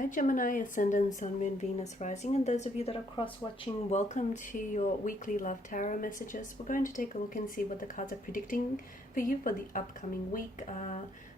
Hi Gemini, Ascendant, Sun, Moon, Venus, Rising, and those of you that are cross-watching, welcome to your weekly love tarot messages. We're going to take a look and see what the cards are predicting for you for the upcoming week.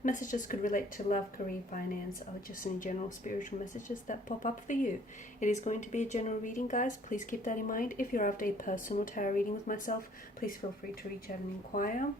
Messages could relate to love, career, finance, or just any general spiritual messages that pop up for you. It is going to be a general reading, guys. Please keep that in mind. If you're after a personal tarot reading with myself, please feel free to reach out and inquire.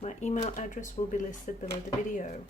My email address will be listed below the video.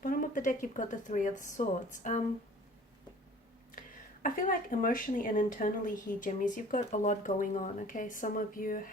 Bottom of the deck, you've got the Three of Swords. I feel like emotionally and internally here, Gemmies, you've got a lot going on, okay? Some of you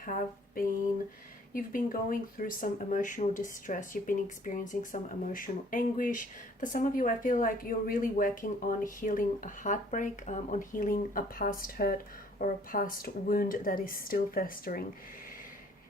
you've been going through some emotional distress. You've been experiencing some emotional anguish. For some of you, I feel like you're really working on healing a heartbreak, on healing a past hurt or a past wound that is still festering.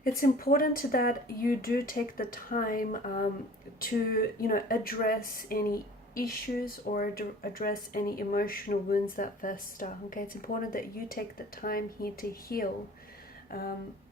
It's important that you do take the time to, address any issues or address any emotional wounds that fester. Okay, it's important that you take the time here to heal.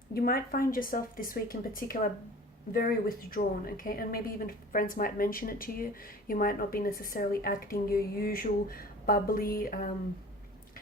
You might find yourself this week in particular very withdrawn, okay, and maybe even friends might mention it to you. You might not be necessarily acting your usual bubbly,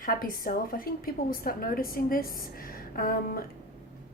happy self. I think people will start noticing this.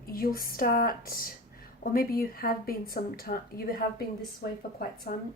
You'll start, or maybe you have been this way for quite some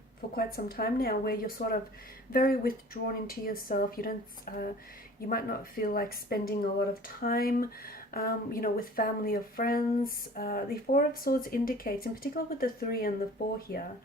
time now, where you're sort of very withdrawn into yourself. You might not feel like spending a lot of time with family or friends. The Four of Swords indicates, in particular with the 3 and the 4 here,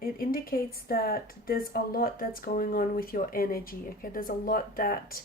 it indicates that there's a lot that's going on with your energy. Okay, there's a lot that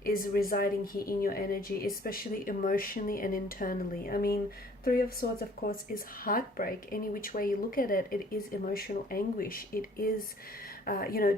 is residing here in your energy, especially emotionally and internally. I mean, Three of Swords, of course, is heartbreak. Any which way you look at it, it is emotional anguish. It is,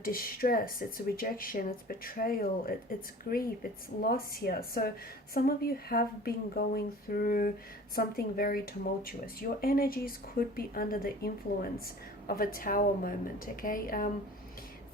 distress. It's rejection. It's betrayal. It's grief. It's loss here. So some of you have been going through something very tumultuous. Your energies could be under the influence of a Tower moment, okay?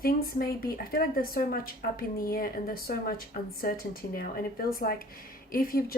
Things may be, I feel like there's so much up in the air and there's so much uncertainty now, and it feels like if you're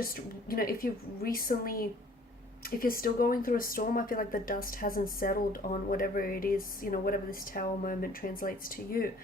still going through a storm, I feel like the dust hasn't settled on whatever it is, whatever this Tower moment translates to you.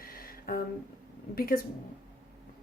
Because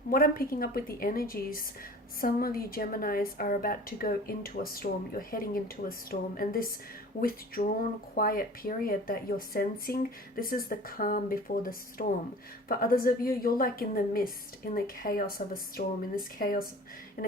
what I'm picking up with the energies, some of you Geminis are about to go into a storm. You're heading into a storm, and this withdrawn, quiet period that you're sensing, this is the calm before the storm. For others of you, you're like in the mist, in the chaos of a storm, in the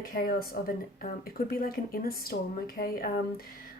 chaos of it could be like an inner storm, okay?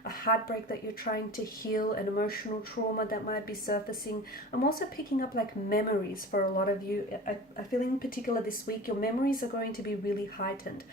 A heartbreak that you're trying to heal, an emotional trauma that might be surfacing. I'm also picking up like memories for a lot of you. I feel in particular this week, your memories are going to be really heightened.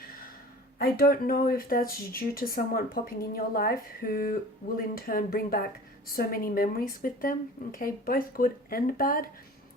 I don't know if that's due to someone popping in your life who will in turn bring back so many memories with them, okay, both good and bad.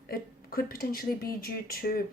It could potentially be due to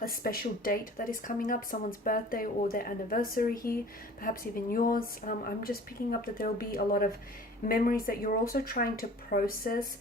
a special date that is coming up, someone's birthday or their anniversary here, perhaps even yours. I'm just picking up that there will be a lot of memories that you're also trying to process,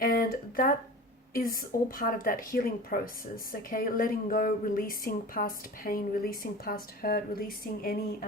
and that is all part of that healing process, okay? Letting go, releasing past pain, releasing past hurt, releasing any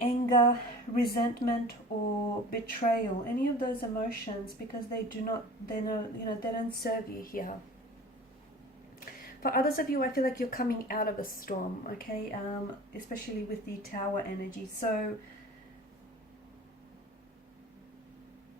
anger, resentment, or betrayal, any of those emotions, because they don't serve you here. For others of you, I feel like you're coming out of a storm, okay? Especially with the Tower energy. So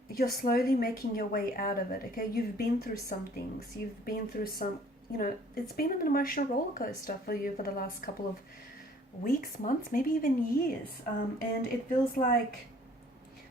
you're slowly making your way out of it, okay? You've been through some things. You've been through some, it's been an emotional roller coaster for you for the last couple of weeks, months, maybe even years. And it feels like,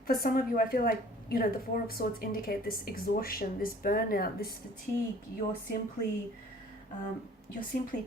for some of you, I feel like you know, the Four of Swords indicate this exhaustion, this burnout, this fatigue. You're simply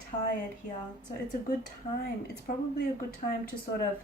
tired here. So it's a good time. It's probably a good time to sort of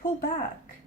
pull back.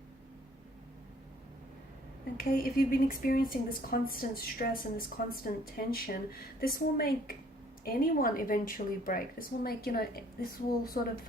Okay, if you've been experiencing this constant stress and this constant tension, this will make anyone eventually break. This will make, you know, this will sort of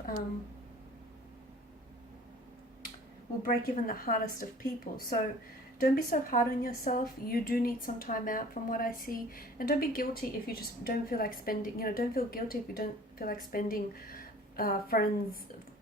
will break even the hardest of people. So don't be so hard on yourself. You do need some time out from what I see. And don't be guilty if you just don't feel like spending, you know, don't feel guilty if you don't feel like spending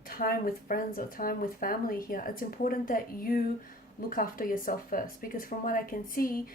time with friends or time with family here. It's important that you look after yourself first, because from what I can see,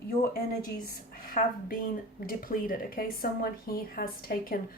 your energies have been depleted. Okay, someone here has taken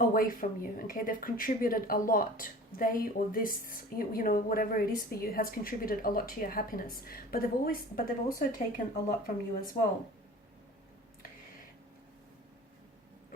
away from you. Okay, they've contributed a lot. They or this, you know, whatever it is for you, has contributed a lot to your happiness. But they've also taken a lot from you as well.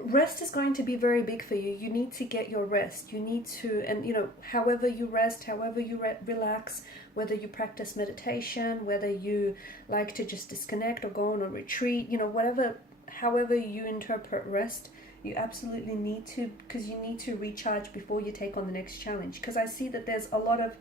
Rest is going to be very big for you. You need to get your rest. You need to, and you know, however you rest, however you relax, whether you practice meditation, whether you like to just disconnect or go on a retreat, you know, whatever, however you interpret rest, you absolutely need to, because you need to recharge before you take on the next challenge. Because I see that there's a lot of,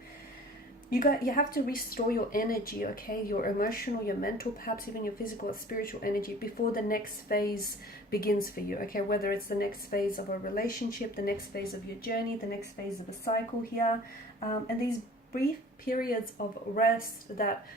you have to restore your energy, okay, your emotional, your mental, perhaps even your physical or spiritual energy before the next phase begins for you, okay, whether it's the next phase of a relationship, the next phase of your journey, the next phase of a cycle here, and these brief periods of rest that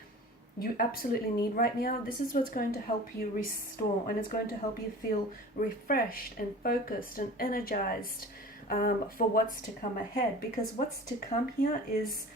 you absolutely need right now, this is what's going to help you restore, and it's going to help you feel refreshed and focused and energized for what's to come ahead. Because what's to come here is,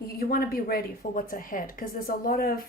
you want to be ready for what's ahead, because there's a lot of,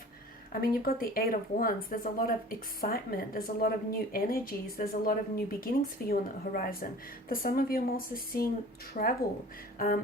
I mean, you've got the Eight of Wands, there's a lot of excitement, there's a lot of new energies, there's a lot of new beginnings for you on the horizon. For some of you, I'm also seeing travel.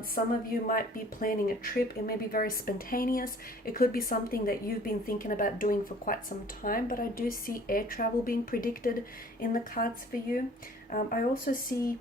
Some of you might be planning a trip. It may be very spontaneous. It could be something that you've been thinking about doing for quite some time, but I do see air travel being predicted in the cards for you. I also see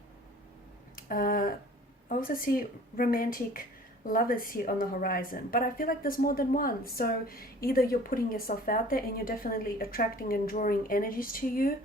romantic lovers here on the horizon, but I feel like there's more than one. So either you're putting yourself out there and you're definitely attracting and drawing energies to you.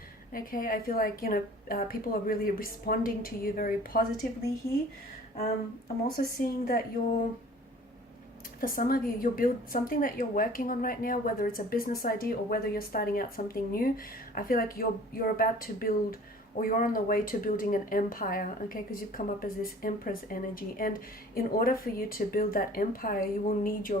Okay, I feel like, you know, people are really responding to you very positively here. I'm also seeing that for some of you, you'll build something that you're working on right now, whether it's a business idea or whether you're starting out something new. I feel like you're about to build, or you're on the way to building an empire, okay, because you've come up as this Empress energy. And in order for you to build that empire, you will need your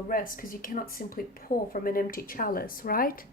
rest, because you cannot simply pour from an empty chalice, right?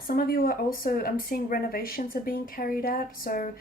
Some of you are also, I'm seeing renovations are being carried out. So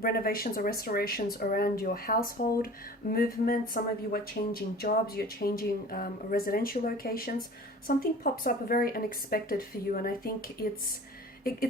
renovations or restorations around your household, movement. Some of you are changing jobs, you're changing residential locations. Something pops up very unexpected for you, and I think it's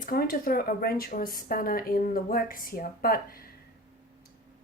going to throw a wrench or a spanner in the works here, but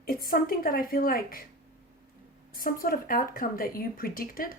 it's something that I feel like some sort of outcome that you predicted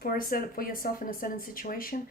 for yourself in a certain situation.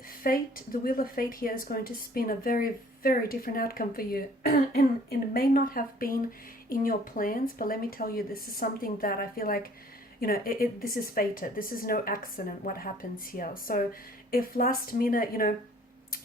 Fate, the wheel of fate here is going to spin a very, very different outcome for you. And it may not have been in your plans, but let me tell you, this is something that I feel like, you know, this is fated. This is no accident what happens here. So if last minute, you know,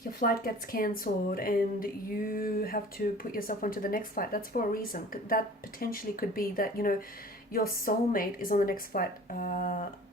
your flight gets cancelled and you have to put yourself onto the next flight, that's for a reason. That potentially could be that, you know, your soulmate is on the next flight,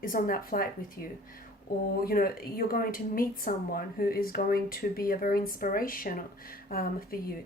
is on that flight with you. Or, you know, you're going to meet someone who is going to be a very inspirational for you.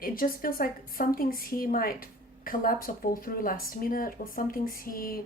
It just feels like some things here might collapse or fall through last minute, or some things here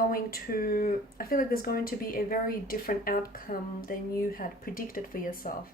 I feel like there's going to be a very different outcome than you had predicted for yourself.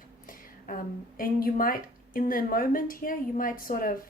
And you might, in the moment here, you might sort of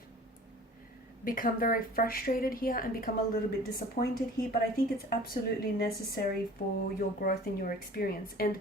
become very frustrated here and become a little bit disappointed here, but I think it's absolutely necessary for your growth and your experience. And,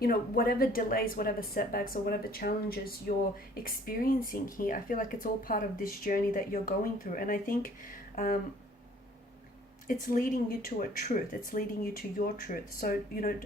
you know, whatever delays, whatever setbacks, or whatever challenges you're experiencing here, I feel like it's all part of this journey that you're going through. And I think it's leading you to a truth. It's leading you to your truth. So, you know,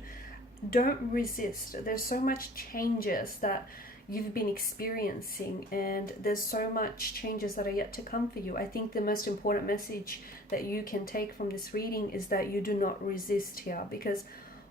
don't resist. There's so much changes that, you've been experiencing, and there's so much changes that are yet to come for you. I think the most important message that you can take from this reading is that you do not resist here, because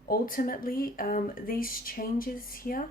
ultimately these changes here,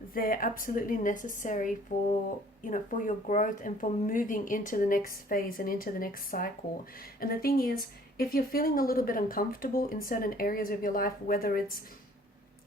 they're absolutely necessary for, you know, for your growth and for moving into the next phase and into the next cycle. And the thing is, if you're feeling a little bit uncomfortable in certain areas of your life, whether it's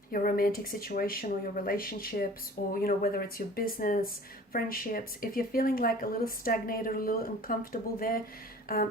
your romantic situation or your relationships, or, you know, whether it's your business, friendships, if you're feeling like a little stagnated, a little uncomfortable there,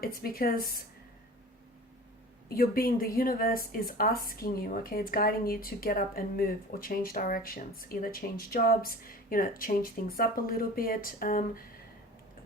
it's because the universe is asking you, okay, it's guiding you to get up and move or change directions, either change jobs, you know, change things up a little bit.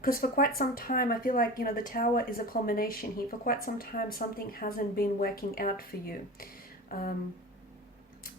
Because for quite some time, I feel like, you know, the Tower is a culmination here. For quite some time, something hasn't been working out for you.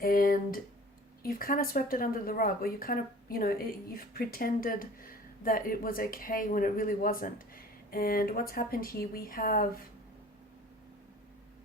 And you've kind of swept it under the rug, or you kind of, you know, you've pretended that it was okay when it really wasn't. And what's happened here,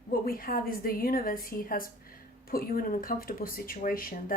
what we have is the universe here has put you in an uncomfortable situation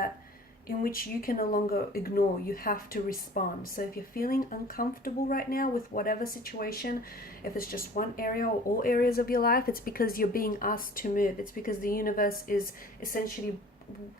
in which you can no longer ignore. You have to respond. So if you're feeling uncomfortable right now with whatever situation, if it's just one area or all areas of your life, it's because you're being asked to move. It's because the universe is essentially,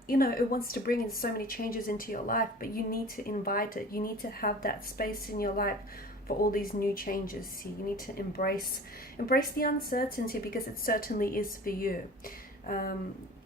you know, it wants to bring in so many changes into your life, but you need to invite it. You need to have that space in your life for all these new changes. See, you need to embrace the uncertainty, because it certainly is for you.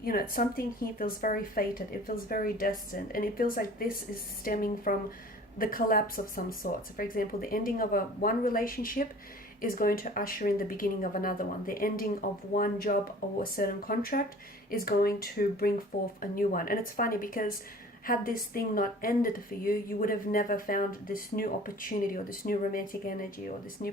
You know, something here feels very fated. It feels very destined, and it feels like this is stemming from the collapse of some sort. So for example, the ending of one relationship is going to usher in the beginning of another one. The ending of one job or a certain contract is going to bring forth a new one. And it's funny, because had this thing not ended for you, you would have never found this new opportunity or this new romantic energy or this new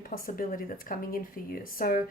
possibility that's coming in for you. So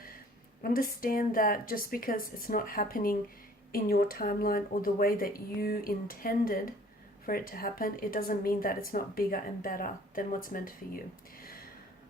understand that just because it's not happening in your timeline or the way that you intended for it to happen, it doesn't mean that it's not bigger and better than what's meant for you.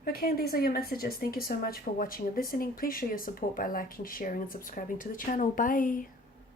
Okay, and these are your messages. Thank you so much for watching and listening. Please show your support by liking, sharing, and subscribing to the channel. Bye!